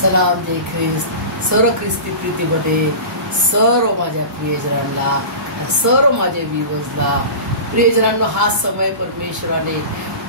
सलाम जय ख्रिस्त. सर्व ख्रिस्ती प्रीतीमध्ये सर्व माझ्या प्रियजनांना, सर्व माझ्या व्ह्यूअर्सला, प्रियजनांना हा समय परमेश्वराने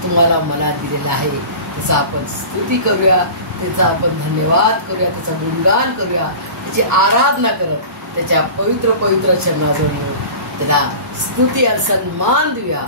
तुम्हाला मला दिलेला आहे. त्याचा आपण स्तुती करूया, त्याचा आपण धन्यवाद करूया, त्याचा गुणगान करूया, त्याची आराधना करत त्याच्या पवित्र पवित्र चरणाजवळ येऊन त्याला स्तुती आणि सन्मान देऊया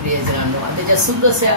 प्रियजनांनो. आणि त्याच्या सुंदरशा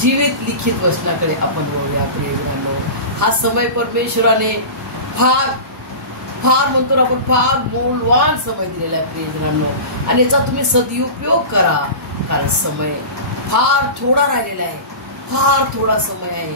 जीवित लिखित वचनाकडे आपण वळूया प्रियजनांनो. हा समय परमेश्वराने फार फार म्हणतो आपण फार मौल्यवान समय दिलेला आहे प्रियजनांनो. आणि याचा तुम्ही सदुपयोग करा, कारण समय फार थोडा राहिलेला आहे, फार थोडा समय आहे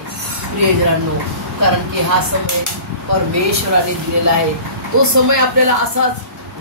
प्रियजनांनो. कारण की हा समय परमेश्वराने दिलेला आहे. तो समय आपल्याला असाच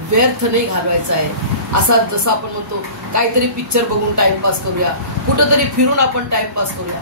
व्यर्थ नाही घालवायचा आहे. असा जसं आपण म्हणतो काहीतरी पिक्चर बघून टाइमपास करूया, कुठंतरी फिरून आपण टाइमपास करूया,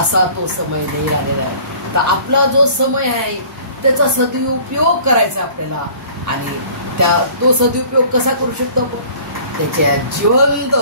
असा तो समय नाही राहिलेला आहे. तर आपला जो समय आहे त्याचा सदुपयोग करायचा आपल्याला. आणि तो सदुपयोग कसा करू शकतो आपण? त्याच्या जिवंत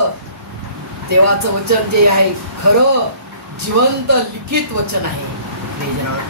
देवाचं वचन जे आहे, खरं जिवंत लिखित वचन आहे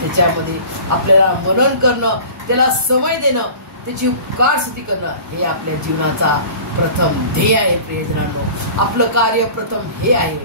त्याच्यामध्ये आपल्याला मनन करणं, त्याला समय देणं, त्याची उपकार स्तुती करणं हे आपल्या जीवनाचा प्रथम ध्येय आहे प्रियजनांनो. आपलं कार्य प्रथम हे आहे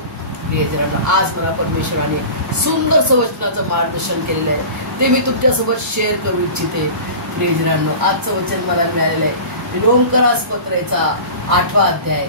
प्रियजनांनो. आज मला परमेश्वराने सुंदर वचनाचं मार्गदर्शन केलेलं आहे, ते मी तुमच्यासोबत शेअर करू इच्छिते प्रियजनांनो. आजचं वचन मला मिळालेलं आहे रोमकरास पत्राचा 8वा अध्याय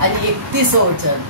आणि 31 वचन.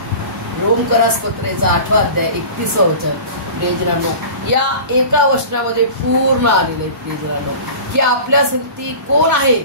रोमकरास पत्राचा 8वा अध्याय 31 वचन प्रियजनांनो. या एका वचनामध्ये पूर्ण आलेले आहे प्रियजनांनो की आपल्या संगती कोण आहे,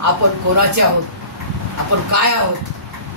आपण कोणाचे आहोत, आपण काय आहोत,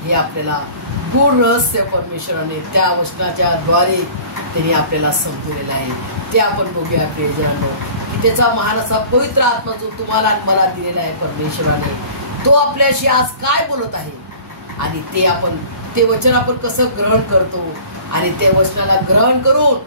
हे आपल्याला गूढ रहस्य परमेश्वराने त्या वचनाच्या द्वारे त्यांनी आपल्याला समजवलेलं आहे. ते आपण बघूया प्रियजनांनो की त्याचा महान असा पवित्र आत्मा जो तुम्हाला आणि मला दिलेला आहे परमेश्वराने, तो आपल्याशी आज काय बोलत आहे आणि ते वचन आपण कसं ग्रहण करतो आणि ते वचनाला ग्रहण करून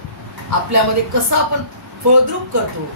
आपल्यामध्ये कसं आपण फळद्रूप करतो.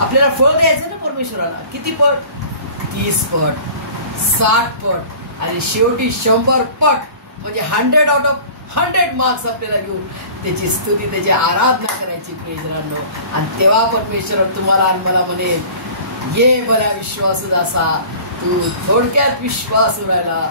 आपल्याला फळ द्यायचं ना परमेश्वराला. किती पट? 30 पट, 60 पट आणि शेवटी 100 पट, म्हणजे 100 आउट ऑफ 100 मार्क्स आपल्याला घेऊन त्याची स्तुती, त्याची आराधना करायची प्रियजनांनो. आणि तेव्हा परमेश्वर तुम्हाला आणि मला म्हणेल, ये बऱ्या विश्वासू दासा, तू थोडक्यात विश्वासू राहिला,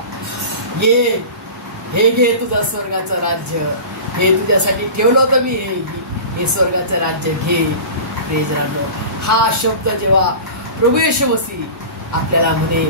ये हे घे तुझं स्वर्गाचं राज्य, हे तुझ्यासाठी ठेवलं होतं मी, हे स्वर्गाचं राज्य घे प्रियजनांनो. हा शब्द जेव्हा प्रभू येशू मसीह आपल्याला म्हणे,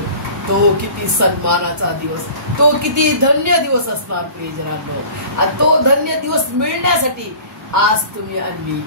तो किती सन्मानाचा दिवस, तो किती धन्य दिवस असणार प्रियजनांनो. आणि तो धन्य दिवस मिळण्यासाठी आज तुम्ही आणि मी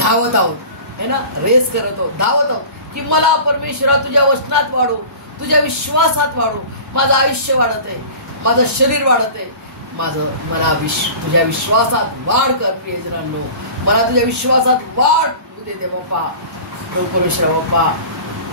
धावत आहोत, है ना, रेस करत आहोत, धावत आहोत की मला परमेश्वरा तुझ्या वचनात वाढू, तुझ्या विश्वासात वाढू, माझं आयुष्य वाढत आहे, माझं शरीर वाढत आहे, मला तुझ्या विश्वासात वाढ कर प्रियजनांनो. मला तुझ्या विश्वासात वाढ दे बाप्पा. परमेश्वर बाप्पा,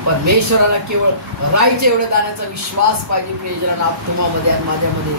परमेश्वराला केवळ राईच्या एवढं दाण्याचा विश्वास पाहिजे प्रियजनांना तुम्हामध्ये आणि माझ्यामध्ये.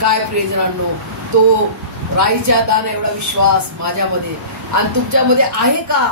काय प्रियजनांनो, तो राईच्या दाण्या एवढा विश्वास माझ्यामध्ये आणि तुमच्यामध्ये आहे का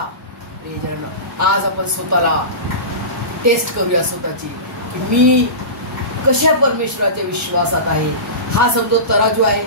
प्रियजनांनो? आज आपण स्वतःला टेस्ट करूया स्वतःची की मी कशा परमेश्वराच्या विश्वासात आहे. हा समजो तराजू आहे,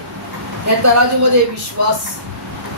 या तराजूमध्ये विश्वास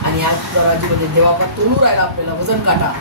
आणि या तराजूमध्ये देवापा तोलू राहिला आपल्याला वजन काटा.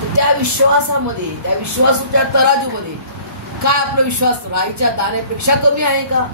तर त्या विश्वासामध्ये, त्या विश्वासाच्या तराजूमध्ये काय आपला विश्वास राईच्या दाण्यापेक्षा कमी आहे का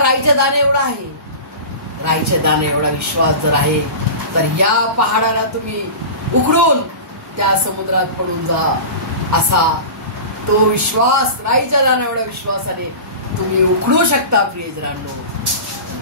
राईच्या दाणे एवढा आहे? राईच्या दाणे एवढा विश्वास जर आहे तर या पहाडाला तुम्ही उखडून त्या समुद्रात पडून जा, असा तो विश्वास, राईच्या दाण्या एवढ्या विश्वासाने तुम्ही उखडू शकता प्रियजनांनो.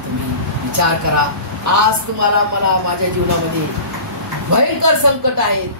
तुम्ही विचार करा, आज तुम्हाला मला माझ्या जीवनामध्ये भयंकर संकट आहेत,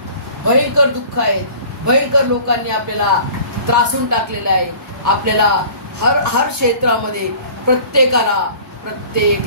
भयंकर दुःख आहेत, भयंकर लोकांनी आपल्याला त्रासून टाकलेलं आहे. आपल्याला हर क्षेत्रामध्ये प्रत्येक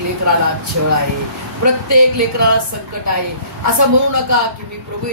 लेकराला छळ आहे, प्रत्येक लेकराला संकट आहे. असं म्हणू नका की मी प्रभू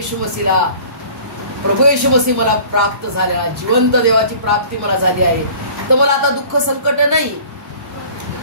येशू मसीह मला प्राप्त झालेला, जिवंत देवाची प्राप्ती मला झाली आहे, तर मला आता दुःख संकट नाही.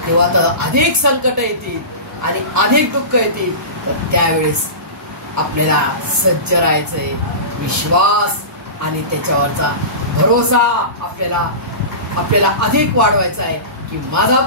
तेव्हा तर अधिक संकट येतील आणि अधिक दुःख येतील. तर त्यावेळेस आपल्याला सज्ज राहायचंय. विश्वास आणि त्याच्यावरचा भरोसा आपल्याला अधिक वाढवायचा आहे की माझा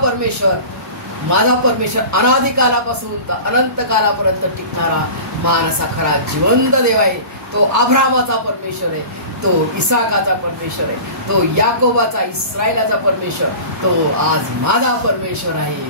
परमेश्वर अनादिकालापासून तर अनंत कालापर्यंत टिकणारा महान असा खरा जिवंत देव आहे. तो तो अब्राहमाचा परमेश्वर आहे, तो इसाकाचा परमेश्वर आहे, तो याकोबाचा इस्रायलाचा परमेश्वर, तो आज माझा परमेश्वर आहे.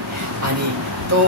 आणि तो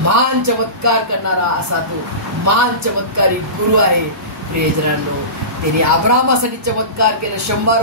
महान चमत्कार करणारा असा तो महान चमत्कारी गुरु आहे. प्रियजनांनो, त्याने अब्राहमासाठी चमत्कार केला. 100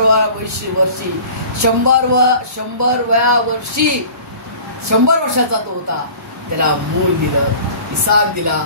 वर्षाचा तो होता. त्याला मूल दिलं, इसाक दिला.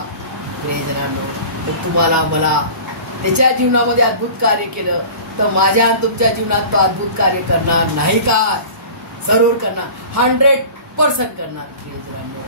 प्रियजनांनो, तर तुम्हाला मला त्याच्या जीवनामध्ये अद्भुत कार्य केलं, तर माझ्या तुमच्या जीवनात तो अद्भुत कार्य करणार नाही का? जरूर करणार, 100% करणार. प्रियजनांनो,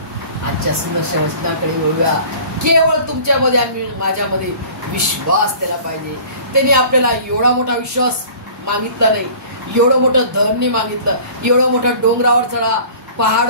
आजच्या सुंदरशा वचनाकडे वळूया. केवळ तुमच्यामध्ये आणि माझ्यामध्ये विश्वास त्याला पाहिजे. त्यांनी आपल्याला एवढा मोठा विश्वास मागितला नाही, एवढं मोठं धन नाही मागितलं, एवढं मोठं डोंगरावर चढा, पहाड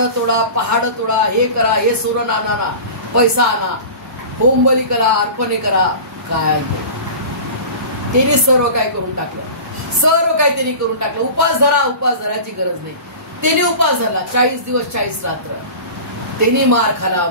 तोडा, हे करा, हे सोनं आणा, पैसा आणा, होमबली करा, अर्पणे करा. काय त्यांनी सर्व काय करून टाकलं, सर्व काय त्यांनी करून टाकलं. उपास धरायची गरज नाही. त्यांनी उपास धरला 40 दिवस 40 रात्र. त्यांनी मार खाला.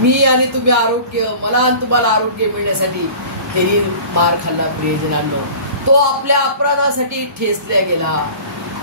मी आणि तुम्ही आरोग्य, मला आणि तुम्हाला आरोग्य मिळण्यासाठी त्यांनी मार खाल्ला. प्रियजनांनो, तो आपल्या अपराधासाठी ठेचल्या गेला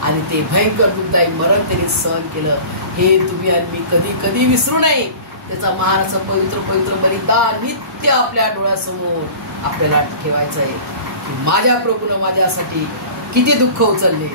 आणि ते भयंकर दुःखदायी मरण त्यांनी सहन केलं. हे तुम्ही आणि मी कधी कधी विसरू नये. त्याचा महान असं पवित्र बलिदान नित्य आपल्या डोळ्यासमोर आपल्याला ठेवायचं आहे की माझ्या प्रभूनं माझ्यासाठी किती दुःख उचलले,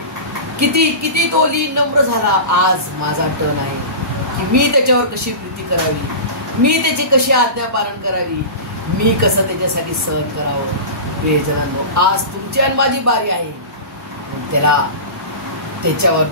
किती तो नम्र झाला. आज माझा टर्न आहे की मी त्याच्यावर कशी प्रीती करावी, मी त्याची कशी आज्ञा पालन करावी, मी कसं त्याच्यासाठी सहन करावं. प्रियजनांनो, आज तुमची आणि माझी बारी आहे. त्याच्यावर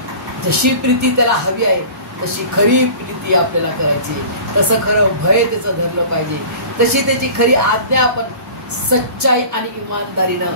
जशी प्रीती त्याला हवी आहे तशी खरी प्रीती आपल्याला करायची, तसं खरं भय त्याचं धरलं पाहिजे, तशी त्याची खरी आज्ञा आपण सच्चाई आणि इमानदारीनं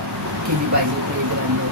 केली पाहिजे. प्रियजनांनो,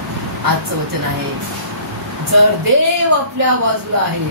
आजचं वचन आहे, जर देव आपल्या बाजूला आहे.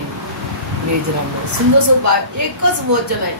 प्रियजनांनो, सुंदरसं एकच वचन आहे.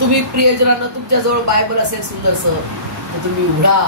तुम्ही प्रियजनांनो, तुमच्याजवळ बायबल असेल सुंदरसं, तर तुम्ही उघडा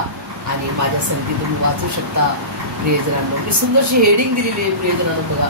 आणि माझ्या संगती तुम्ही वाचू शकता. प्रियजनांनो, मी सुंदरशी हेडिंग दिलेली आहे. प्रियजनांनो, बघा,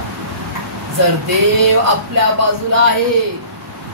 जर देव आपल्या बाजूला आहे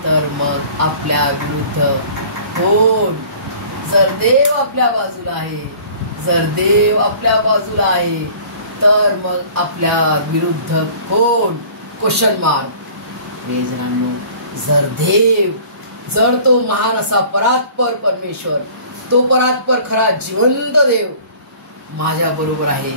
तर मग आपल्या विरुद्ध कोण? जर देव आपल्या बाजूला आहे, जर देव आपल्या बाजूला आहे तर मग आपल्या विरुद्ध कोण? Question mark. प्रियजनांनो, जर तो महान असा परात्पर परमेश्वर, तो परात्पर खरा जिवंत देव माझ्या बरोबर आहे,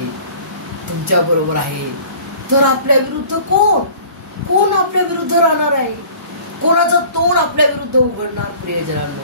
तुमच्या बरोबर आहे, तर आपल्या विरुद्ध कोण आपल्या विरुद्ध राहणार आहे? कोणाचं तोंड आपल्या विरुद्ध उघडणार? प्रियजनांनो,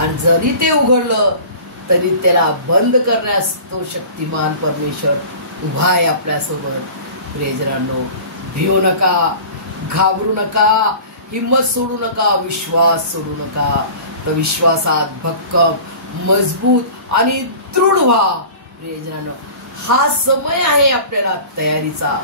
आणि जरी ते उघडलं तरी त्याला बंद करण्यास तो शक्तिमान परमेश्वर उभा आहे आपल्यासोबत. प्रियजनांनो, भिवू नका, घाबरू नका, हिम्मत सोडू नका, विश्वास सोडू नका. तर विश्वासात भक्कम, मजबूत आणि दृढ व्हा. प्रियजनांनो, हा समय आहे आपल्याला तयारीचा.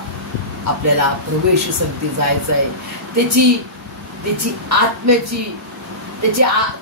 आपल्याला प्रवेश संगती जायचं आहे. त्याची आत्म्याची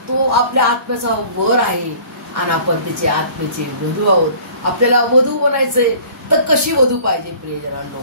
तो आपल्या आत्म्याचा वर आहे आणि आपण त्याचे आत्म्याचे वधू आहोत. आपल्याला वधू बनायचंय, तर कशी वधू पाहिजे? प्रियजनांनो,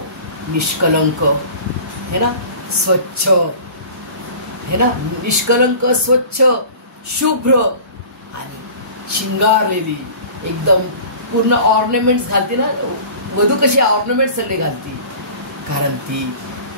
निष्कलंक है ना, स्वच्छ है ना, निष्कलंक, स्वच्छ, शुभ्र आणि शिंगारलेली, एकदम पूर्ण ऑर्नामेंट्स घालते ना वधू, कशी ऑर्नामेंट सगळे घालते. कारण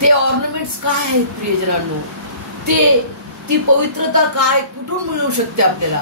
ते ऑर्नामेंट्स काय आहेत प्रियजनांनो? ती पवित्रता काय, कुठून मिळू शकते आपल्याला?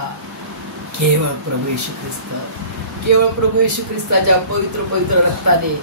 केवळ प्रभू येशू ख्रिस्त, केवळ प्रभू येशू ख्रिस्ताच्या पवित्र रक्ताने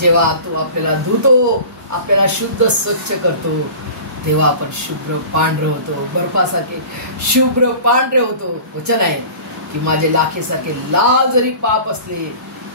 जेव्हा तो आपल्याला धुतो, आपल्याला शुद्ध स्वच्छ करतो, तेव्हा आपण शुभ्र पांढरे होतो, बर्फासारखे शुभ्र पांढरे होतो. वचन आहे की माझे लाखेसारखे लाल जरी पाप असले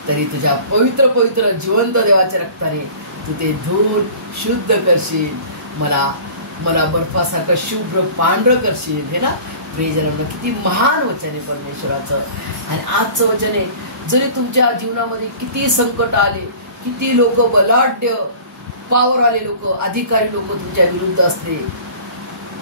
तरी तुझ्या पवित्र जिवंत देवाच्या रक्ताने तू ते धुवून शुद्ध करशील, मला बर्फासारखं शुभ्र पांढरं करशील. हे ना प्रियजनांनो, किती महान वचन आहे परमेश्वराचं. आणि आजचं वचन आहे, जरी तुमच्या जीवनामध्ये किती संकट आले, किती लोक बलाढ्य पावर आले लोक, अधिकारी लोक तुमच्या विरुद्ध असले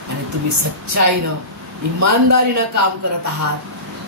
आणि तुम्ही सच्चाईनं, इमानदारीनं काम करत आहात,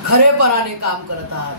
खरेपणाने काम करत आहात,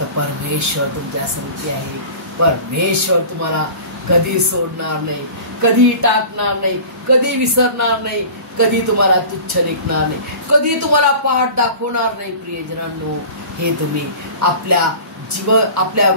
तर परमेश्वर तुमच्या संगती आहे. परमेश्वर तुम्हाला कधी सोडणार नाही, कधी टाकणार नाही, कधी विसरणार नाही, कधी तुम्हाला तुच्छ लेखणार नाही, कधी तुम्हाला पाठ दाखवणार नाही. प्रियजनांनो, हे तुम्ही आपल्या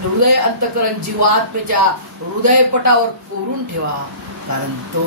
हृदय अंतकरण जीवात्मेच्या हृदयपटावर कोरून ठेवा, कारण तो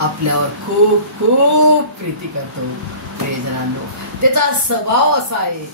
आपल्यावर खूप खूप प्रीती करतो. प्रियजनांनो, त्याचा स्वभाव असा आहे.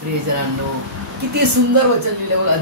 प्रियजनांनो, किती सुंदर वचन लिहिले बघा.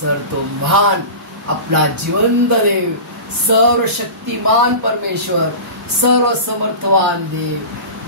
जर तो महान आपला जिवंत देव, सर्वशक्तिमान परमेश्वर, सर्व समर्थवान देव,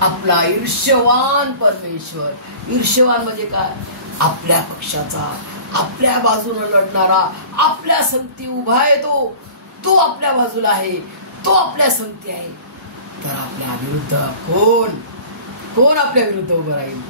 आपला ईर्ष्यवान परमेश्वर. ईर्ष्यवान म्हणजे काय? आपल्या पक्षाचा, आपल्या बाजूने लढणारा, आपल्या संगती उभा आहे. तो आपल्या बाजूला आहे, तो आपल्या संगती आहे. तर आपल्या विरुद्ध कोण आपल्या विरुद्ध उभं राहील?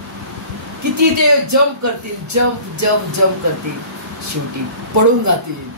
किती ते जंप करतील, शेवटी पडून जातील.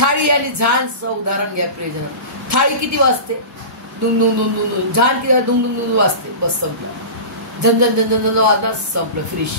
थाळी आणि झांजचं उदाहरण घ्या. प्रियजन, थाळी किती वाजते? दुंग दुंग दुंग दुंग. झांज किती दुंग दुंग दुंग वाजते, बस संपलं. झन वाजणार, संपलं, फिनिश.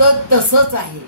तर तसंच आहे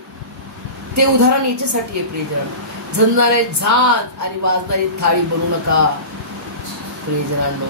ते उदाहरण याच्यासाठी आहे. प्रियजन, झनणारे झांज आणि वाजणारी थाळी बनवू नका. प्रियजनांनो,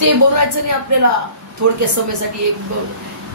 ते बनवायचं नाही आपल्याला. थोडक्या समयासाठी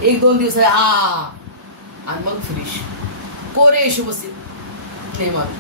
एक दोन दिवस आहे, आणि मग फिनिश. कोरे यीशु मसीह नहीं मालूम,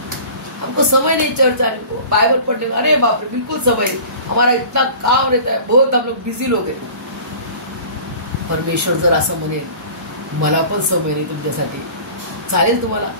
हमको समय नहीं चर्चा, बाइबल पढ़ने का, अरे बाप रे, बिल्कुल समय नहीं, हमारा इतना काम रहता है, बहुत हम लोग बिजी लोग हैं. परमेश्वर जर असं म्हणेल, मला पण समय नाही तुमच्यासाठी, चालेल तुम्हाला?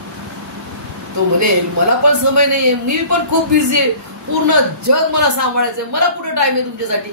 तो म्हणेल, मला पण समय नाहीये, मी पण खूप बिझी आहे, पूर्ण जग मला सांभाळायचंय, मला कुठे टाइम आहे तुमच्यासाठी?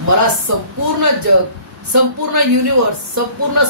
मला संपूर्ण जग, संपूर्ण युनिवर्स, संपूर्ण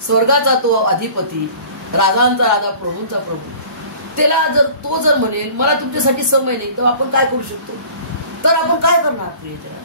स्वर्गाचा तो अधिपती, राजांचा राजा, प्रभूंचा प्रभू, त्याला जर म्हणेल मला तुमच्यासाठी समय नाही, तर आपण काय करू शकतो? तर आपण काय करणार? प्रियजन,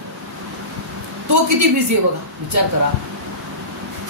तो किती बिझी आहे बघा, विचार करा.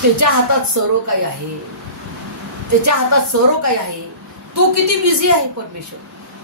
त्याच्या हातात सर्व काही आहे, तो किती बिझी आहे परमेश्वर.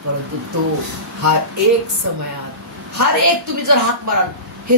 परंतु तो हर एक समयात, हर एक तुम्ही जर हाक माराल, हे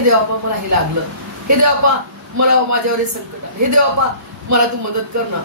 देवापा मला हे लागलं, हे देवापा मला माझ्यावर हे संकट आलं, हे देवापा मला तू मदत कर ना,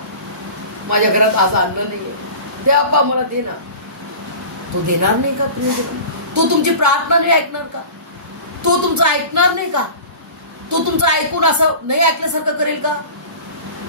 माझ्या घरात आज अन्न नाहीये, देवापा मला दे ना. तो देणार नाही का? तो तुमची प्रार्थना नाही ऐकणार का? तो तुमचं ऐकणार नाही का? तो तुमचं ऐकून असं नाही ऐकल्यासारखं करेल का?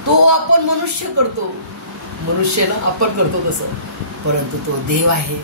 तो आपण मनुष्य करतो, मनुष्य ना आपण करतो तसं, परंतु तो देव आहे,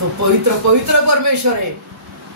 तो पवित्र परमेश्वर आहे.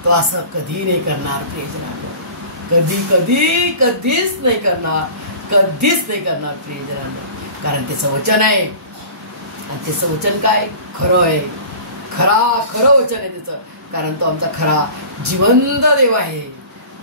तो असं कधी नाही करणार. प्रियजनांनो, कधीच नाही करणार प्रियजनांनो, कारण त्याचं वचन आहे, आणि त्याचं वचन काय? खरं आहे, खरं वचन आहे त्याचं, कारण तो आमचा खरा जिवंत देव आहे.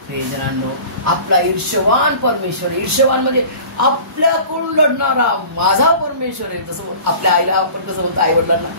प्रियजनांनो, आपला ईर्ष्यवान परमेश्वर, ईर्ष्यवान म्हणजे आपल्याकडून लढणारा माझा परमेश्वर आहे. जसं आपल्या आईला आपण कसं म्हणतो, आई वडिलांना,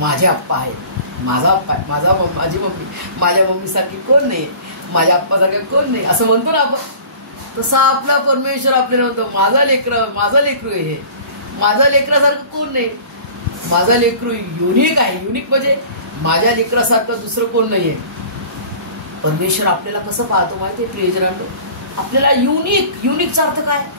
माझे आप्पा आहे, माझा आप्पा आहे, माझी मम्मी, माझ्या मम्मी सारखी कोण नाही, माझ्या आप्पासारखं कोण नाही, असं म्हणतो ना आपण. तसा आपला परमेश्वर आपल्याला म्हणतो, माझा लेकरू हे, माझा लेकरासारखं कोण नाही, माझा लेकरू युनिक आहे. युनिक म्हणजे माझ्या लेकरासारखं दुसरं कोण नाहीये. परमेश्वर आपल्याला कसं पाहतो माहितीये प्रियजनांनो? आपल्याला युनिकचा अर्थ काय?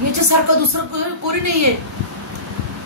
याच्यासारखं दुसरं कोणी नाहीये.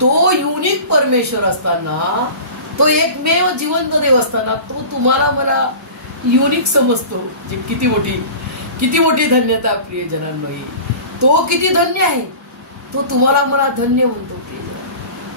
तो युनिक परमेश्वर असताना, तो एकमेव जिवंत देव असताना, तो तुम्हाला मला युनिक समजतो. किती मोठी धन्यता प्रियजनांनो. तो किती धन्य आहे, तो तुम्हाला मला धन्य म्हणतो प्रियजन.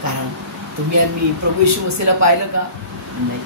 कारण तुम्ही आणि प्रभू येशू मसीहला पाहिलं का? नाही.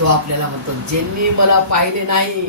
तो आपल्याला म्हणतो, ज्यांनी मला पाहिले नाही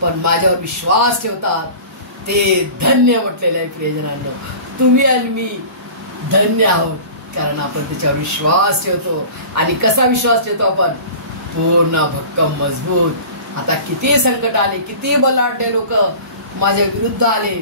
पण माझ्यावर विश्वास ठेवतात ते धन्य म्हटलेले आहे. प्रियजनांनो, तुम्ही आणि मी धन्य आहोत, कारण आपण त्याच्यावर विश्वास ठेवतो. आणि कसा विश्वास ठेवतो आपण? पूर्ण भक्कम मजबूत. आता किती संकट आले, किती बलाढ्य लोक माझ्या विरुद्ध आले,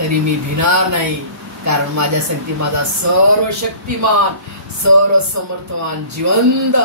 तरी मी भिणार नाही, कारण माझ्या संगती माझा सर्वशक्तिमान, सर्व समर्थवान, जिवंत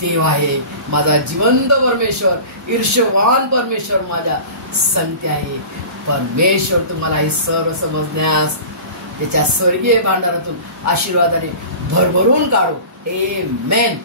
देव आहे. माझा जिवंत परमेश्वर, ईर्ष्यवान परमेश्वर माझ्या संगती आहे. परमेश्वर तुम्हाला हे सर्व समजण्यास त्याच्या स्वर्गीय भांडारातून आशीर्वादाने भरभरून काढो. आमेन.